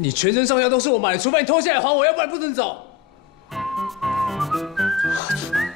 你全身上下都是我买的，除非你脱下来还我，要不然不准走。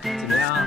怎么样？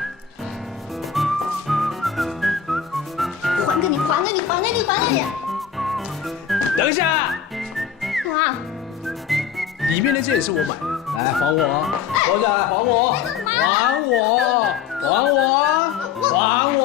还给你，还给你，还给你，还给你！等一下，啊！里面那件也是我买的，来还我，脱下来还我，还我，还我，还我，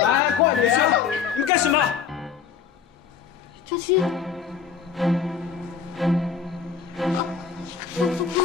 来快点！你们干什么？赵七，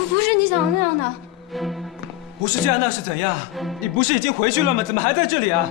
不是你想的那样的。不是这样，那是怎样？你不是已经回去了吗？怎么还在这里啊？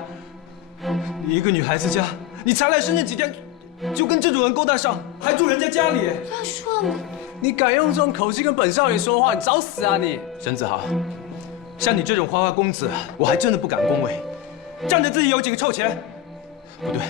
你一个女孩子家，你才来深圳几天，就跟这种人勾搭上，还住人家家里？他说我，你敢用这种口气跟本少爷说话，你找死啊你！沈子豪，像你这种花花公子，我还真的不敢恭维。仗着自己有几个臭钱，不对，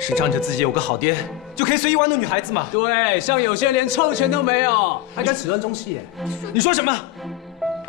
是仗着自己有个好爹，就可以随意玩弄女孩子嘛？对，像有些人连臭钱都没有，还敢始乱终弃耶！你说什么？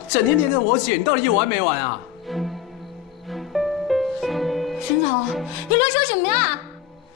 整天黏着我姐，你到底有完没完啊？沈早，你乱说什么呀？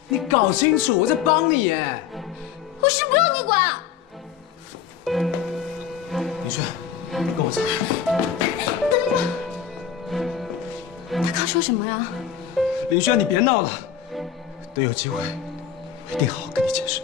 你搞清楚，我在帮你耶！我是不用你管。林轩，跟我走。他刚说什么呀？林轩，你别闹了，等有机会，一定好好跟你解释。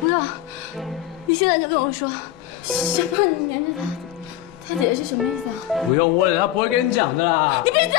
不要，你现在就跟我说，谁让你黏着他姐姐是什么意思啊？不用问了，他不会跟你讲的啦。你闭嘴！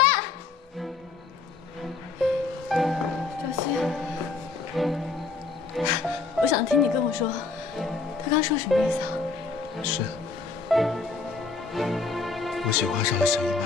赵熙，我想听你跟我说，他刚说什么意思啊？是，我喜欢上了沈一曼，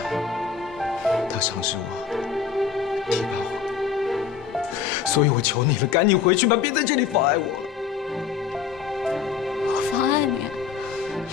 她赏识我，提拔我，所以我求你了，赶紧回去吧，别在这里妨碍我。我妨碍你？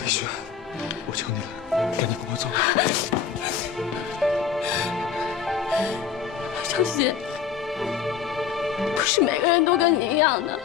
林轩，我求你了，赶紧跟我走。赵熙，不是每个人都跟你一样的。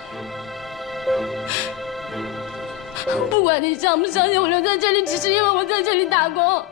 不管你相不相信，我留在这里只是因为我在这里打工。打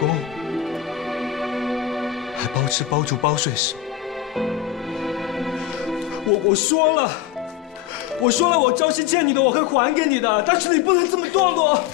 工？还包吃包住包睡是吗？我说了，我朝夕欠你的我会还给你的，但是你不能这么堕落。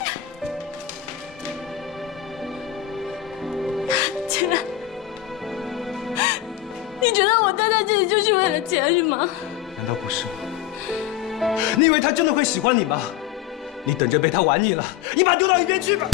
姐，你觉得我待在这里就是为了钱是吗？难道不是吗？你以为他真的会喜欢你吗？你等着被他玩腻了，你把他丢到一边去吧。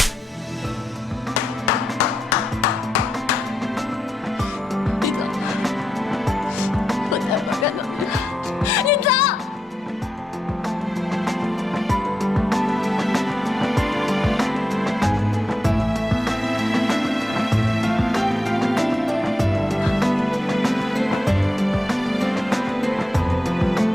你走，我才不看到你。你走。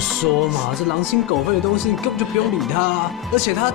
说嘛，这狼心狗肺的东西，你根本就不用理他。而且他，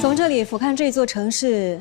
从这里俯瞰这座城市，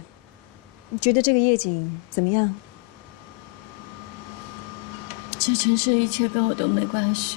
你觉得这个夜景怎么样？这城市一切跟我都没关系。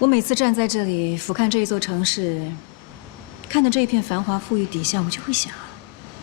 我每次站在这里俯瞰这一座城市，看着这一片繁华富裕底下，我就会想，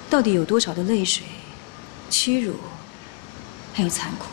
到底有多少的泪水、屈辱，还有残酷。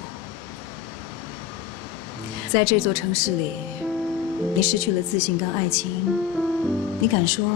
在这座城市里，你失去了自信跟爱情，你敢说，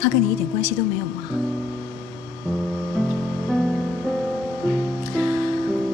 它跟你一点关系都没有吗？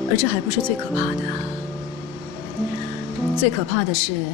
而这还不是最可怕的，最可怕的是，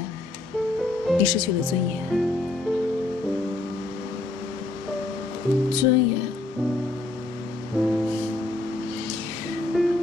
你失去了尊严。尊严？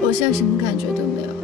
我现在什么感觉都没有。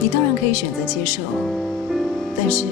你当然可以选择接受，但是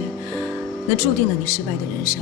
那注定了你失败的人生。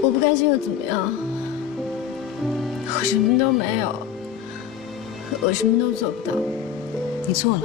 我不甘心又怎么样？我什么都没有。我什么都做不到。你错了。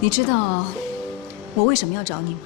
你知道我为什么要找你吗？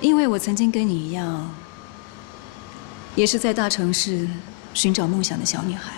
因为我曾经跟你一样，也是在大城市寻找梦想的小女孩，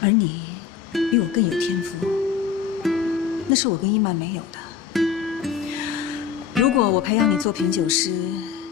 而你比我更有天赋，那是我跟伊曼没有的。如果我培养你做品酒师，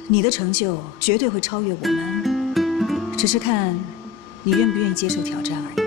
你的成就绝对会超越我们，只是看你愿不愿意接受挑战而已。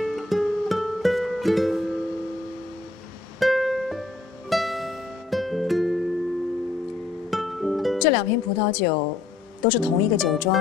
这2瓶葡萄酒都是同一个酒庄，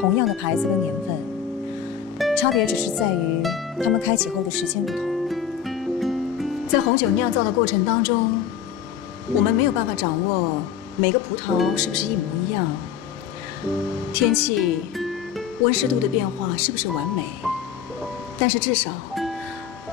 同样的牌子跟年份，差别只是在于它们开启后的时间不同。在红酒酿造的过程当中，我们没有办法掌握每个葡萄是不是一模一样，天气、温湿度的变化是不是完美，但是至少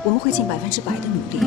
我们会尽100%的努力。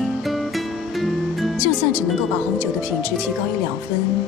就算只能够把红酒的品质提高1、2分，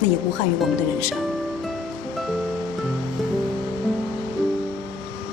那也无害于我们的人生。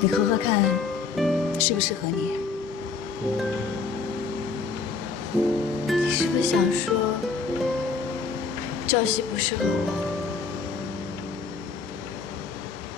你喝喝看，适不适合你？你是不是想说赵熙不适合我？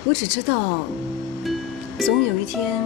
我只知道，总有一天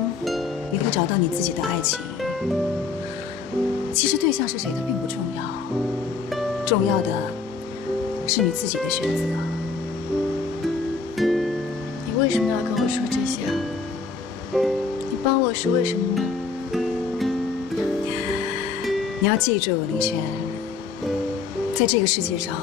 你会找到你自己的爱情。其实对象是谁，它并不重要，重要的是你自己的选择。你为什么要跟我说这些啊？你帮我是为什么呢？你要记住，林轩，在这个世界上，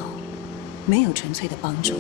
没有纯粹的帮助。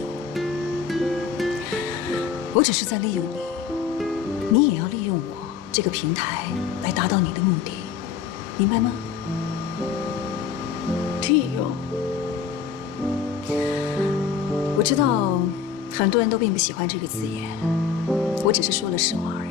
我只是在利用你，你也要利用我这个平台来达到你的目的，明白吗？利用。我知道很多人都并不喜欢这个字眼，我只是说了实话而已。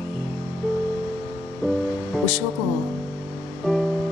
我说过，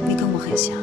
你跟我很像。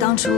当初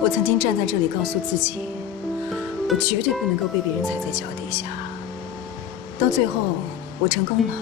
我曾经站在这里告诉自己，我绝对不能够被别人踩在脚底下。到最后，我成功了。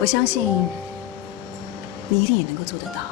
我相信你一定也能够做得到。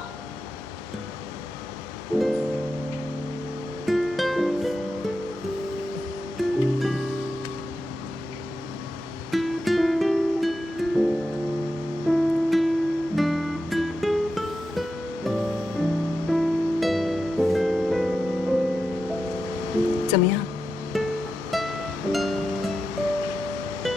怎么样？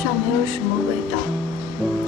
上没有什么味道，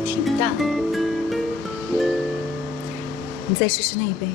挺淡。你再试试那一杯。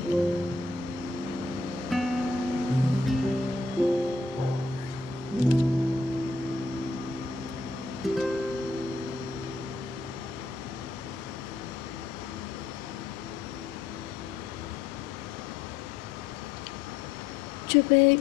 这杯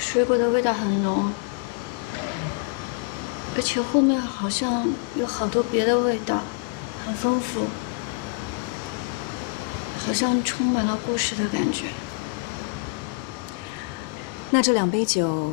水果的味道很浓，而且后面好像有好多别的味道，很丰富，好像充满了故事的感觉。那这2杯酒，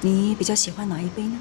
你比较喜欢哪一杯呢？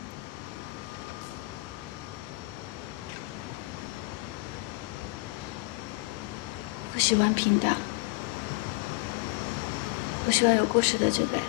我喜欢平淡，我喜欢有故事的这杯。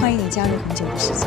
欢迎你加入红酒的世界。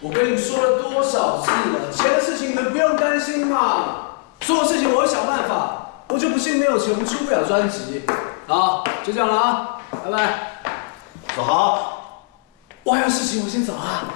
我跟你说了多少次了，钱的事情你们不用担心嘛，所有事情我会想办法。我就不信没有钱，我们出不了专辑。好，就这样了啊，拜拜。走好。我还有事情，我先走啊。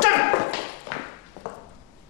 站住！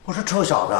我说臭小子，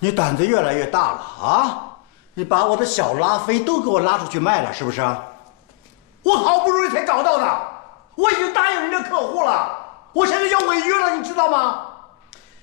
你胆子越来越大了啊！你把我的小拉菲都给我拉出去卖了，是不是？我好不容易才找到的，我已经答应人家客户了，我现在要违约了，你知道吗？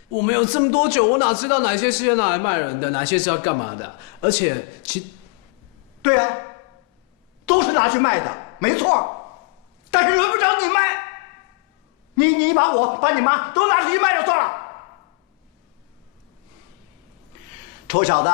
我们有这么多酒，我哪知道哪些是要拿来卖人的，哪些是要干嘛的？而且，对啊，都是拿去卖的，没错。但是轮不着你卖。你把你妈都拿出去卖就算了。臭小子，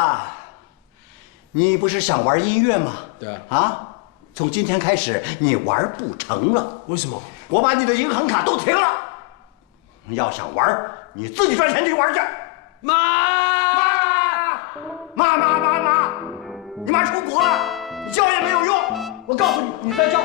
你不是想玩音乐吗？对。啊，从今天开始你玩不成了。为什么？我把你的银行卡都停了。要想玩，你自己赚钱去玩去。妈！妈！你妈出国了，你叫也没有用。我告诉你，你再叫，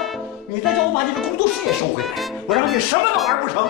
我把你的工作室也收回来，我让你什么都玩不成。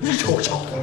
你这臭小子！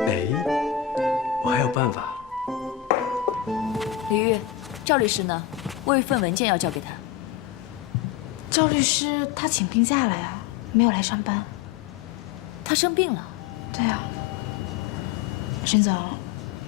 哎，我还有办法。李玉，赵律师呢？我有一份文件要交给他。赵律师他请病假了呀，没有来上班。他生病了。对啊。沈总，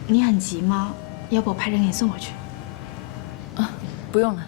你很急吗？要不我派人给你送过去？啊，不用了。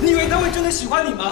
你以为他会真的喜欢你吗？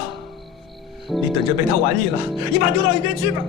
你等着被他玩腻了，你把他丢到一边去吧。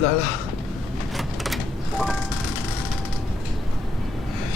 来了，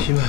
一文。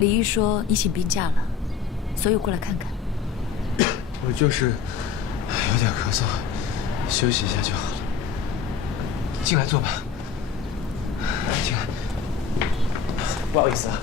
李玉说你请病假了，所以我过来看看。我就是有点咳嗽，休息一下就好了。进来坐吧。进来。不好意思啊，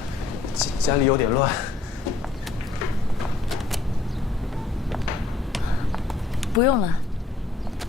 家里有点乱。不用了，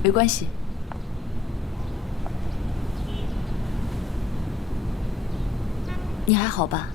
没关系。你还好吧？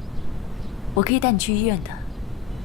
我可以带你去医院的。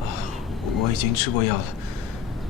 啊，我已经吃过药了，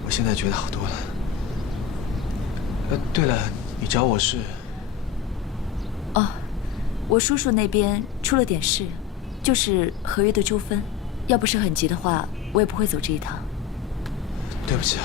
我现在觉得好多了。对了，你找我是？哦，我叔叔那边出了点事，就是合约的纠纷。要不是很急的话，我也不会走这一趟。对不起啊，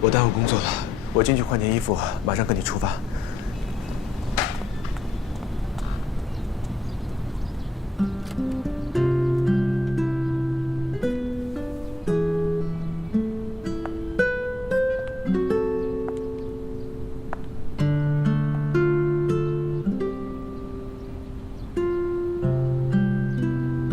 我耽误工作了。我进去换件衣服，马上跟你出发。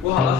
我好了。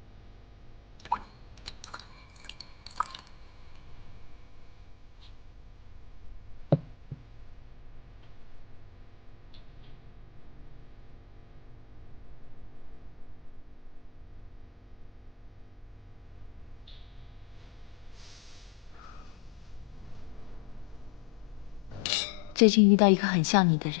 最近遇到一个很像你的人，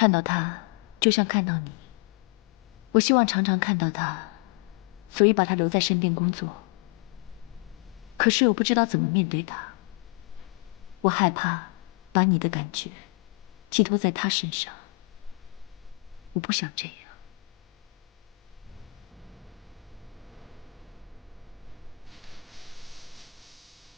看到他就像看到你，我希望常常看到他，所以把他留在身边工作。可是我不知道怎么面对他，我害怕把你的感觉寄托在他身上，我不想这样。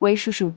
喂，叔叔。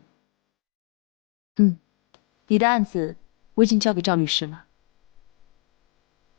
你的案子我已经交给赵律师了。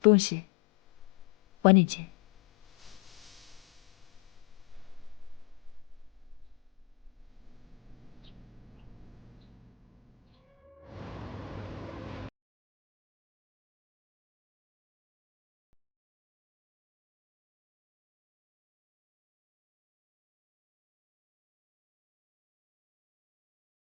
不用谢，晚点见。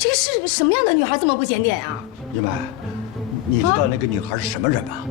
这个是个什么样的女孩这么不检点啊？一梅，你知道那个女孩是什么人吗？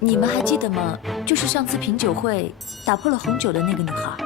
你们还记得吗？就是上次品酒会打破了红酒的那个女孩。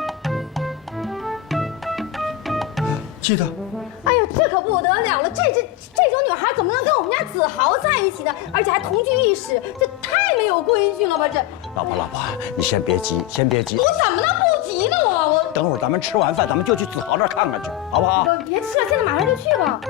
记得。哎呦，这可不得了了！这种女孩怎么能跟我们家子豪在一起呢？而且还同居一室，这太没有规矩了吧？这老婆，你先别急，先别急。我怎么能不急呢？我等会儿咱们吃完饭，咱们就去子豪那儿看看去，好不好？别吃了，现在马上就去吧。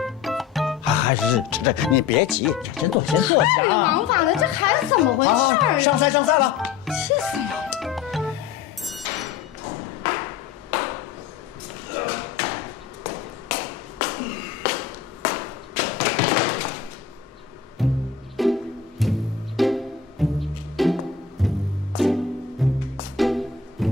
还是这，你别急，先坐下。太麻烦了，这孩子怎么回事儿？上菜了。气死了！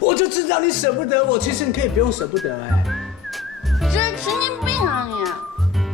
我就知道你舍不得我，其实你可以不用舍不得哎。这神经病啊你！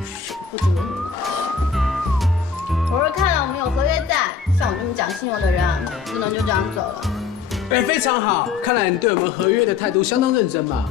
舍不得你！我是看到我们有合约在，像我这么讲信用的人，不能就这样走了。哎，非常好，看来你对我们合约的态度相当认真嘛。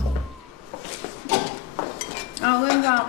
我跟你讲，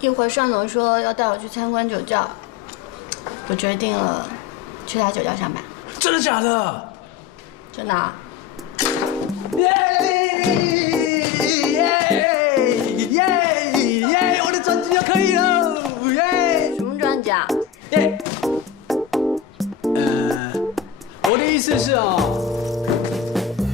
一会儿尚总说要带我去参观酒窖，我决定了，去他酒窖上班。真的假的？真的啊。耶！我的专辑就可以了！耶！什么专辑啊？耶！我的意思是哦，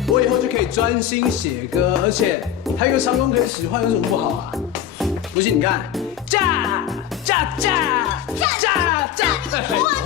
我以后就可以专心写歌，而且还有一个长工可以使唤，有什么不好啊？不信你看，炸！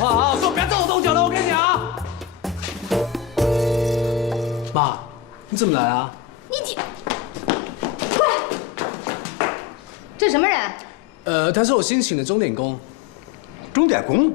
好，说不要动我动脚了，我跟你讲啊。妈，你怎么来啊？快！这什么人？他是我新请的钟点工。钟点工？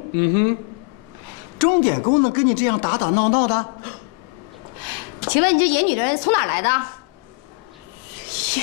钟点工能跟你这样打打闹闹的？请问你这演女人从哪儿来的？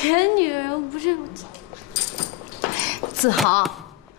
演女人不是子豪，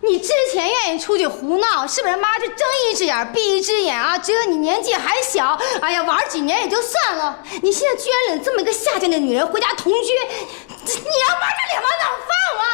你之前愿意出去胡闹，是不是？妈，这睁一只眼闭一只眼啊！只有你年纪还小，哎呀，玩几年也就算了，你现在居然领这么一个下贱的女人回家同居，你让妈这脸往哪放啊？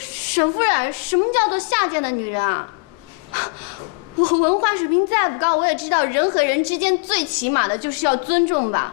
沈夫人，什么叫做下贱的女人啊？我文化水平再不高，我也知道人和人之间最起码的就是要尊重吧。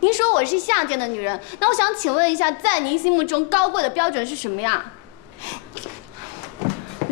您说我是下贱的女人，那我想请问一下，在您心目中高贵的标准是什么呀？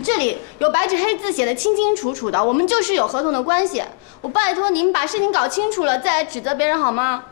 这里有白纸黑字写的清清楚楚的，我们就是有合同的关系。我拜托您把事情搞清楚了再来指责别人好吗？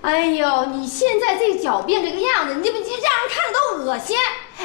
哎呦，你现在这狡辩这个样子，你这让人看着都恶心。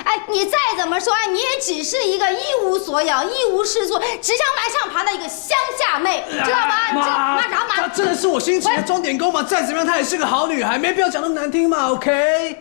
哎，你再怎么说，哎，你也只是一个一无所养、一无是处、直上白上爬的一个乡下妹，知道吗？你这妈啥妈？她真的是我新请的钟点工吗？再怎么样，她也是个好女孩，没必要讲那么难听嘛。OK？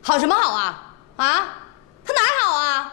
好什么好啊？啊？她哪儿好啊？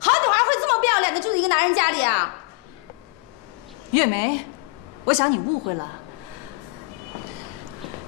好女孩会这么不要脸的住在一个男人家里啊？月梅，我想你误会了。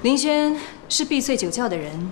林轩是碧翠酒窖的人，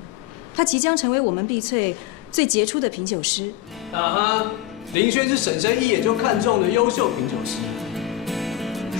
他即将成为我们碧翠最杰出的品酒师。啊哈，林轩是婶婶一眼就看中的优秀品酒师。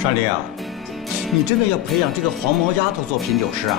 山林啊，你真的要培养这个黄毛丫头做品酒师啊？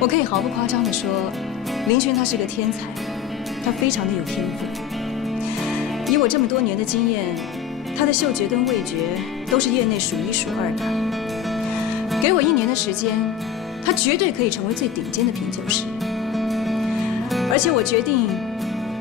我可以毫不夸张地说，林轩他是个天才，他非常的有天赋。以我这么多年的经验，他的嗅觉跟味觉都是业内数一数二的。给我1年的时间，他绝对可以成为最顶尖的品酒师。而且我决定，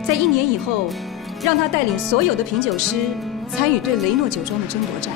在1年以后，让他带领所有的品酒师参与对雷诺酒庄的争夺战。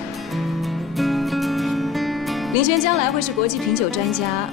林轩将来会是国际品酒专家，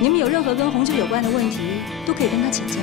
你们有任何跟红酒有关的问题，都可以跟他请教。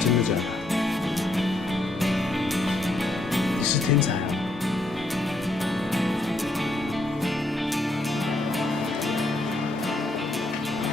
真的假的？你是天才啊！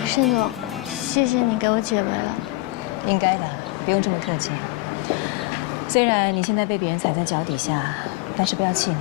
沈总，谢谢你给我解围了。应该的，不用这么客气。虽然你现在被别人踩在脚底下，但是不要气馁。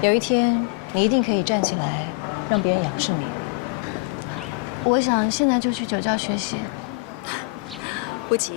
有一天，你一定可以站起来，让别人仰视你。我想现在就去酒窖学习。不急，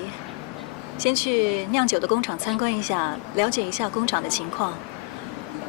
先去酿酒的工厂参观一下，了解一下工厂的情况。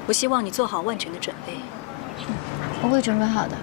我希望你做好万全的准备。我会准备好的。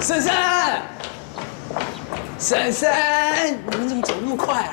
婶婶，婶婶，你们怎么走那么快啊？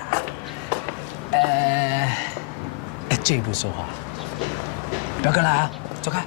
这一步说话，不要跟来啊，走开。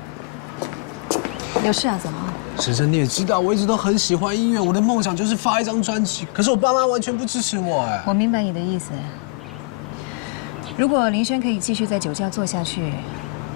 有事啊？怎么？婶婶，你也知道，我一直都很喜欢音乐，我的梦想就是发一张专辑，可是我爸妈完全不支持我哎。我明白你的意思。如果林轩可以继续在酒窖做下去，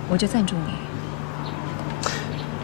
我就赞助你。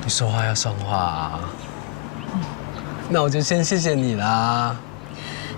你说话要算话啊。那我就先谢谢你啦。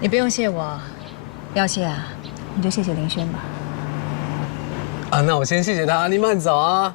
你不用谢我，要谢啊，你就谢谢林轩吧。啊，那我先谢谢他，你慢走啊。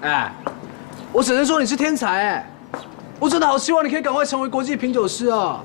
哎，我婶婶说你是天才哎，我真的好希望你可以赶快成为国际品酒师啊！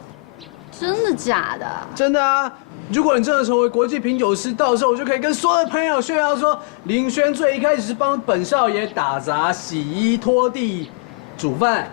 真的假的？真的啊！如果你真的成为国际品酒师，到时候我就可以跟所有的朋友炫耀说，林轩最一开始是帮本少爷打杂、洗衣、拖地、煮饭，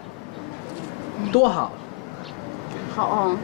多好！好哦。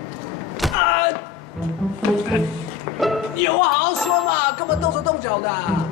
啊！你有话好好说嘛，干嘛动手动脚的啊？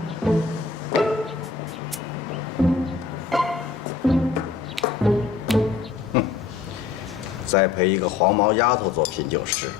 栽培一个黄毛丫头做品酒师，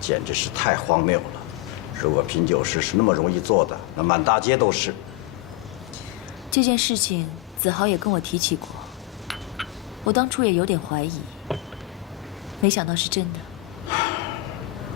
简直是太荒谬了。如果品酒师是那么容易做的，那满大街都是。这件事情，子豪也跟我提起过，我当初也有点怀疑，没想到是真的。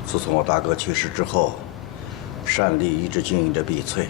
自从我大哥去世之后，单丽一直经营着碧翠。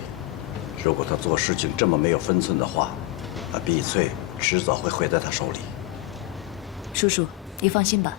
如果他做事情这么没有分寸的话，那碧翠迟早会毁在他手里。叔叔，你放心吧，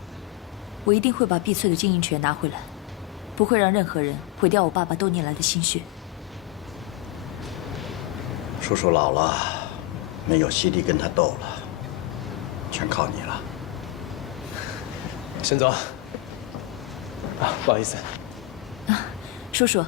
我一定会把碧翠的经营权拿回来，不会让任何人毁掉我爸爸多年来的心血。叔叔老了，没有犀利跟他斗了，全靠你了。沈总，不好意思。叔叔，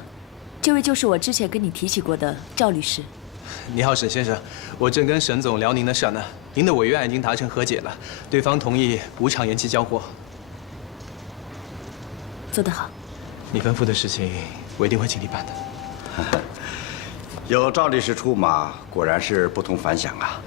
这位就是我之前跟你提起过的赵律师。你好，沈先生，我正跟沈总聊您的事呢。您的委员已经达成和解了，对方同意无偿延期交货。做得好。你吩咐的事情，我一定会尽力办的。有赵律师出马，果然是不同凡响啊！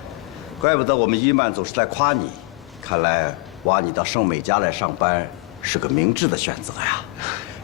怪不得我们伊曼总是在夸你，看来挖你到盛美家来上班是个明智的选择呀。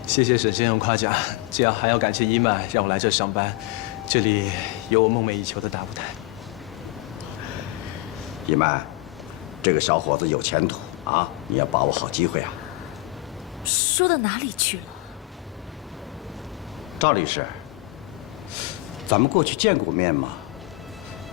谢谢沈先生夸奖，这样还要感谢伊曼让我来这上班，这里有我梦寐以求的大舞台。伊曼，这个小伙子有前途啊，你要把握好机会啊！说到哪里去了？赵律师，咱们过去见过面吗？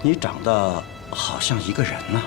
你长得好像一个人呢。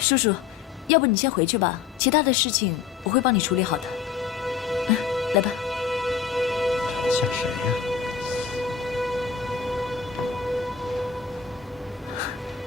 叔叔，要不你先回去吧，其他的事情我会帮你处理好的。来吧。像谁呀？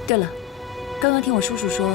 对了，刚刚听我叔叔说，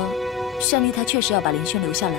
单丽她确实要把林轩留下来，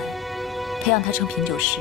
培养他成品酒师，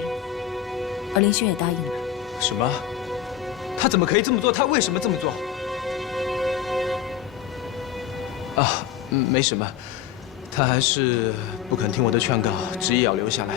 而林轩也答应了。什么？他怎么可以这么做？他为什么这么做？没什么，他还是不肯听我的劝告，执意要留下来。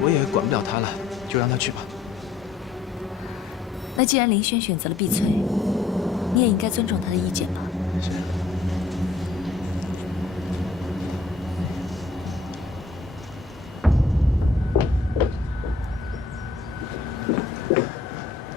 我也管不了他了，就让他去吧。那既然林轩选择了碧翠，你也应该尊重他的意见吧？是。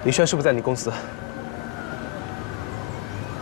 林轩是不是在你公司？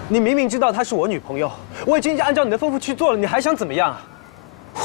你明明知道她是我女朋友，我已经按照你的吩咐去做了，你还想怎么样啊？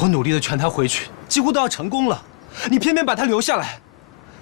我努力的劝她回去，几乎都要成功了，你偏偏把她留下来，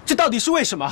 这到底是为什么？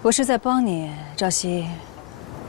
我是在帮你，赵熙。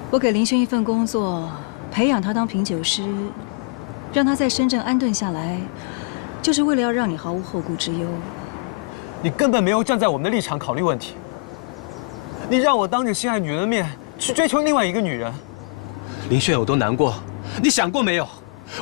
我给林轩一份工作，培养他当品酒师，让他在深圳安顿下来，就是为了要让你毫无后顾之忧。你根本没有站在我们的立场考虑问题。你让我当着心爱女人的面去追求另外一个女人，林轩有多难过，你想过没有？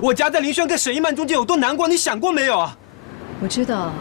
我夹在林轩跟沈一曼中间有多难过，你想过没有啊？我知道，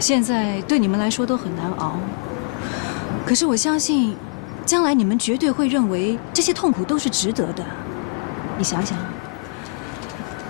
现在对你们来说都很难熬，可是我相信，将来你们绝对会认为这些痛苦都是值得的。你想想，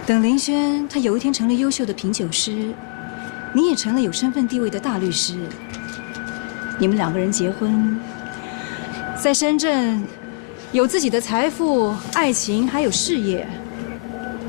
等林轩他有一天成了优秀的品酒师，你也成了有身份地位的大律师。你们两个人结婚，在深圳有自己的财富、爱情，还有事业，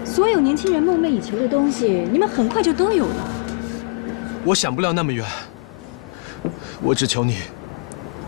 所有年轻人梦寐以求的东西，你们很快就都有了。我想不了那么远，我只求你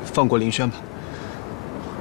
放过林轩吧。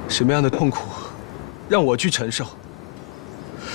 什么样的痛苦，让我去承受？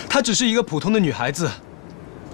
她只是一个普通的女孩子，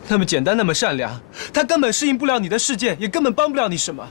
那么简单，那么善良，她根本适应不了你的世界，也根本帮不了你什么。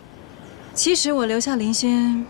其实我留下林轩，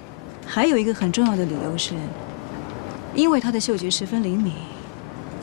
还有一个很重要的理由是，因为他的嗅觉十分灵敏，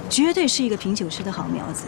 绝对是一个品酒师的好苗子。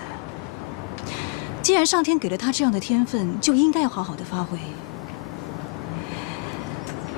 既然上天给了他这样的天分，就应该要好好的发挥。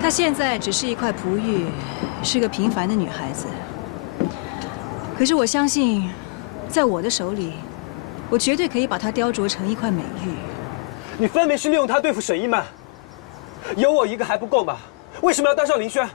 她现在只是一块璞玉，是个平凡的女孩子。可是我相信，在我的手里，我绝对可以把她雕琢成一块美玉。你分明是利用她对付沈一曼。有我一个还不够吗？为什么要搭上林轩？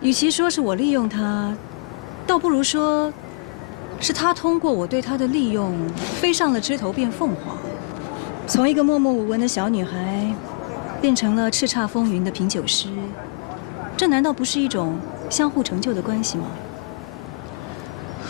与其说是我利用他，倒不如说，是他通过我对他的利用，飞上了枝头变凤凰，从一个默默无闻的小女孩，变成了叱咤风云的品酒师。这难道不是一种相互成就的关系吗？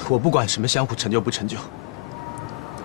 我不管什么相互成就不成就，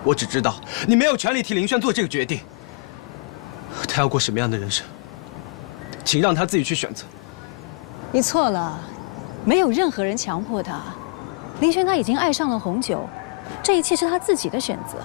我只知道你没有权利替林轩做这个决定。他要过什么样的人生？请让他自己去选择。你错了，没有任何人强迫他。林轩他已经爱上了红酒，这一切是他自己的选择。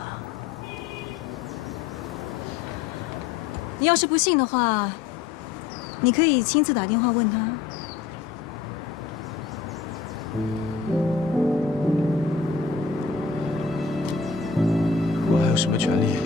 你要是不信的话，你可以亲自打电话问他。我还有什么权利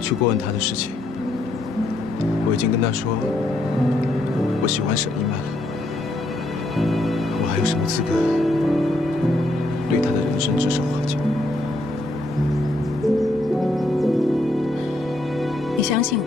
去过问他的事情？我已经跟他说，我喜欢沈一曼了。我还有什么资格对他的人生指手画脚？你相信我，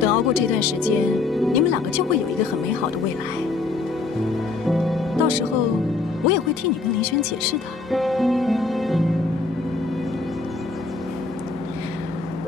等熬过这段时间，你们两个就会有一个很美好的未来。到时候，我也会替你跟林轩解释的。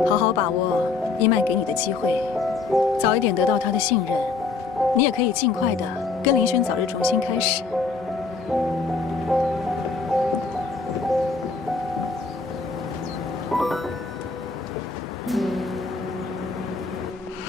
好好把握伊曼给你的机会，早一点得到他的信任，你也可以尽快的跟林轩早日重新开始。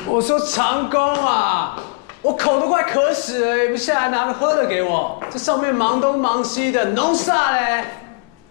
我说长工啊，我口都快渴死了，也不下来拿个喝的给我。这上面忙东忙西的，弄啥嘞？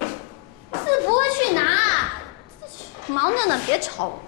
是不会去拿，忙着呢，别吵我。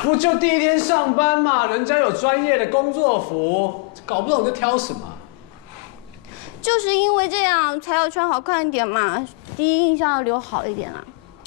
不就第一天上班嘛，人家有专业的工作服，搞不懂就挑什么？就是因为这样才要穿好看一点嘛，第一印象要留好一点啊。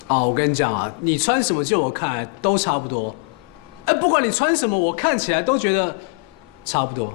哦，我跟你讲啊，你穿什么就我看来都差不多。哎，不管你穿什么，我看起来都觉得差不多。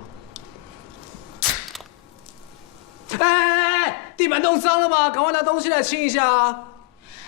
哎，地板弄脏了吗？赶快拿东西来清一下啊！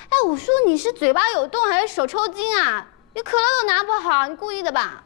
哎，我说你是嘴巴有洞还是手抽筋啊？你可乐都拿不好，你故意的吧？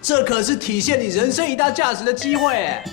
这可是体现你人生一大价值的机会哎！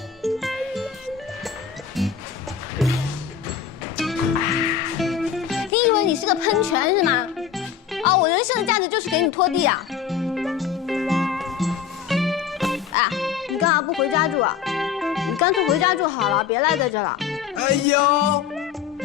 你以为你是个喷泉是吗？啊，我人生的价值就是给你拖地啊！哎，你干嘛不回家住啊？你干脆回家住好了，别赖在这了。哎呦，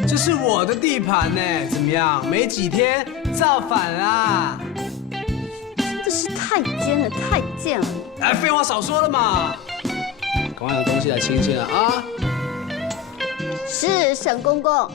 这是我的地盘呢，怎么样？没几天造反啦！真的是太奸了，太贱了！哎，废话少说了嘛，赶快拿东西来清清了啊！是沈公公。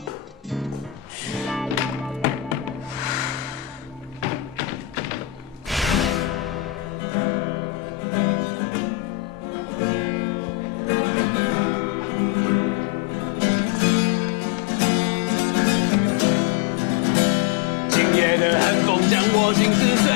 今夜的寒风将我心撕碎，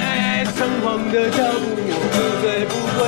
仓皇的脚步我不醉不归，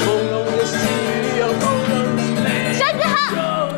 朦胧的细雨又朦胧的泪。山子浩，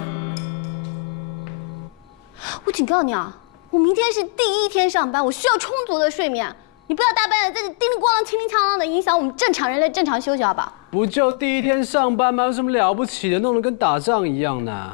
我警告你啊，我明天是第一天上班，我需要充足的睡眠。你不要大半夜在这叮铃咣啷、叮铃当啷的影响我们正常人类正常休息，好不好？不就第一天上班吗？有什么了不起的？弄得跟打仗一样呢？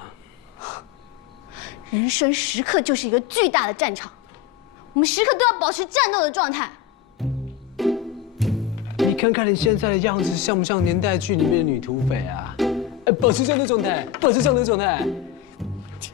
人生时刻就是一个巨大的战场，我们时刻都要保持战斗的状态。你看看你现在的样子，像不像年代剧里面的女土匪啊？哎，保持这样的状态，保持这样的状态。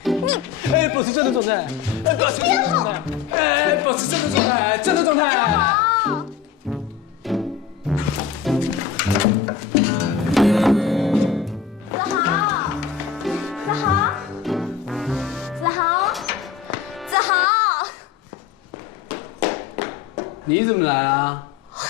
你，哎，保持这样的状态，哎，保持这样的状态，哎，保持这样的状态，这样的状态。好。子豪，子豪，子豪，子豪，你怎么来啊？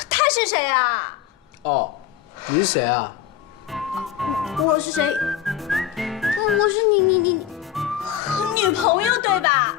他是谁啊？哦，你是谁啊？我是谁？我是你女朋友对吧？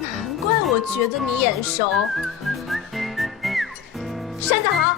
难怪我觉得你眼熟。山子豪，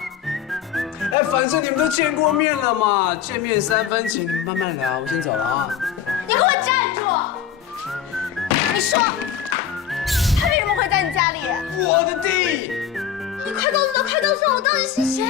哎，反正你们都见过面了嘛，见面3分情，你们慢慢聊，我先走了啊。你给我站住！你说，他为什么会在你家里？我的地。你快告诉我，快告诉我，到底是谁？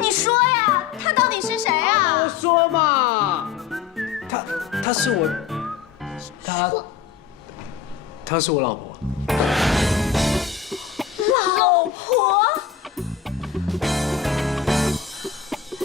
你说呀，他到底是谁啊？我说嘛，他是我，她是我老婆。老婆？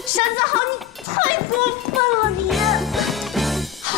山子豪，你太过分了，你！哼！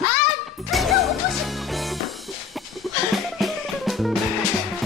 哎，看我不是！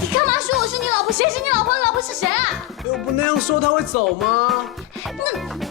你干嘛说我是你老婆？谁是你老婆？老婆是谁啊？我不那样说他会走吗？那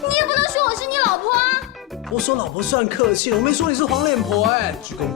你也不能说我是你老婆啊！我说老婆算客气了，我没说你是黄脸婆哎，鞠躬。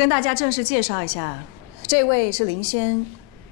跟大家正式介绍一下，这位是林轩，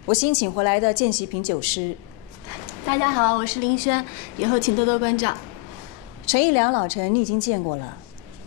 我新请回来的见习品酒师。大家好，我是林轩，以后请多多关照。陈义良老陈你已经见过了，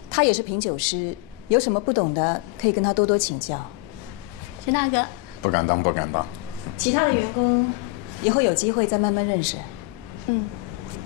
他也是品酒师，有什么不懂的可以跟他多多请教。陈大哥，不敢当，不敢当。其他的员工以后有机会再慢慢认识。嗯，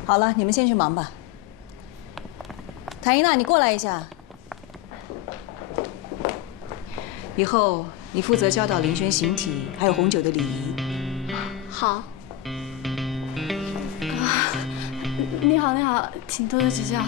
好了，你们先去忙吧。谭一娜，你过来一下。以后你负责教导林轩形体，还有红酒的礼仪。好。啊，你好，你好，请多多指教。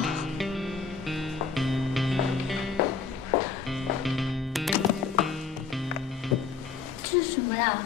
这是什么呀？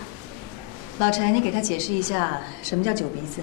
老陈，你给他解释一下什么叫酒鼻子。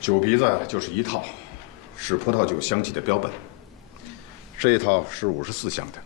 酒鼻子就是一套，是葡萄酒香气的标本。这一套是54项的，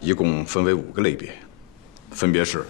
一共分为5个类别，分别是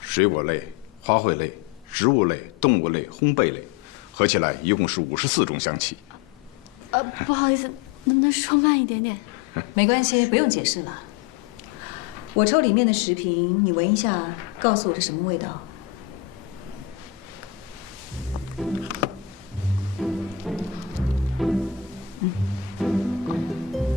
水果类、花卉类、植物类、动物类、烘焙类，合起来一共是54种香气。不好意思，能不能说慢一点点？没关系，不用解释了。我抽里面的10瓶，你闻一下，告诉我是什么味道。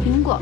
苹果。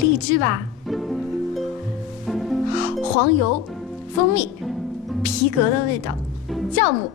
荔枝吧。黄油、蜂蜜、皮革的味道，酵母。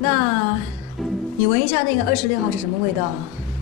那，你闻一下那个26号是什么味道？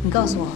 你告诉我。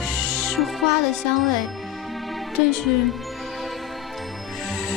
是花的香味，但是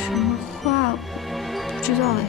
什么花不知道哎。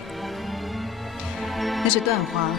那是椴花。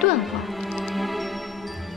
椴花？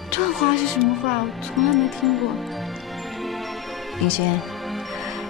椴花是什么花？我从来没听过。林轩，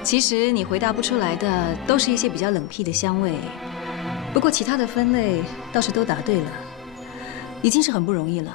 其实你回答不出来的都是一些比较冷僻的香味，不过其他的分类倒是都答对了，已经是很不容易了。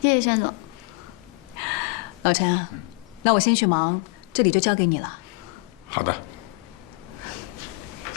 谢谢单总。老陈啊，那我先去忙，这里就交给你了。好的。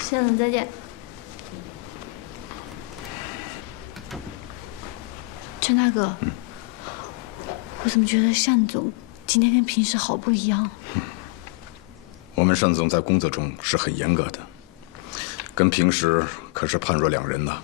单总再见。陈大哥，我怎么觉得单总今天跟平时好不一样？我们单总在工作中是很严格的，跟平时可是判若两人呐。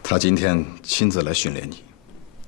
他今天亲自来训练你，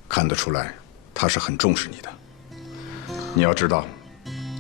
看得出来他是很重视你的。你要知道，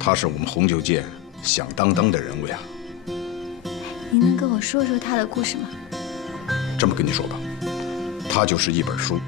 他是我们红酒界响当当的人物呀。您能跟我说说他的故事吗？这么跟你说吧，他就是一本书，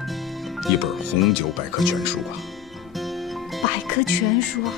一本红酒百科全书啊。百科全书啊。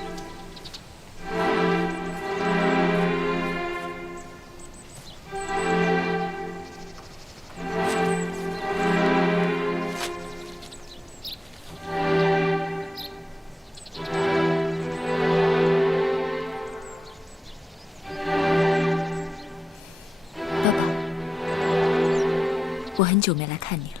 我很久没来看你了，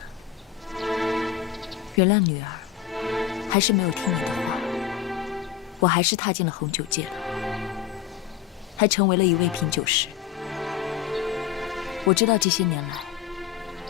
原谅女儿，还是没有听你的话，我还是踏进了红酒界了，还成为了一位品酒师。我知道这些年来，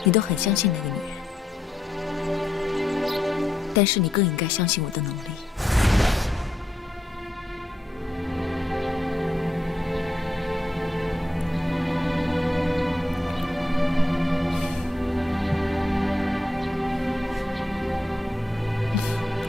你都很相信那个女人，但是你更应该相信我的能力。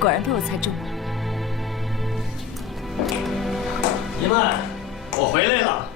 果然被我猜中了。姨们，我回来了。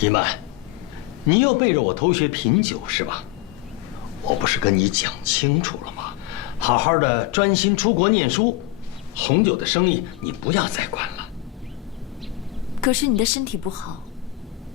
姨们，你又背着我偷学品酒是吧？我不是跟你讲清楚了吗？好好的专心出国念书，红酒的生意你不要再管了。可是你的身体不好，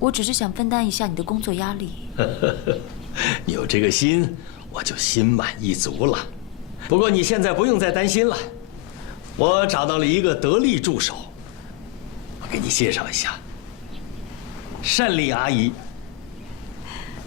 我只是想分担一下你的工作压力。你有这个心，我就心满意足了。不过你现在不用再担心了，我找到了一个得力助手，我给你介绍一下，单丽阿姨。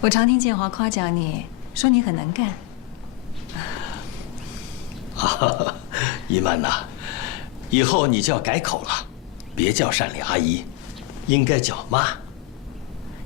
我常听建华夸奖你，说你很能干。啊，一曼呐，以后你就要改口了，别叫单丽阿姨，应该叫妈。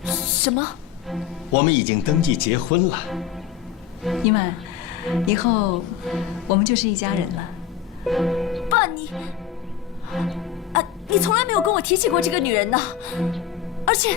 什么？我们已经登记结婚了。一曼，以后我们就是一家人了。爸，你从来没有跟我提起过这个女人呢，而且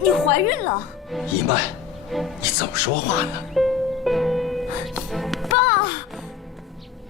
你怀孕了。一曼，你怎么说话呢？爸，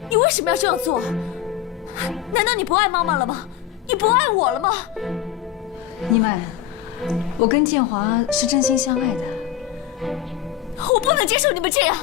你为什么要这样做？难道你不爱妈妈了吗？你不爱我了吗？一曼，我跟建华是真心相爱的。我不能接受你们这样。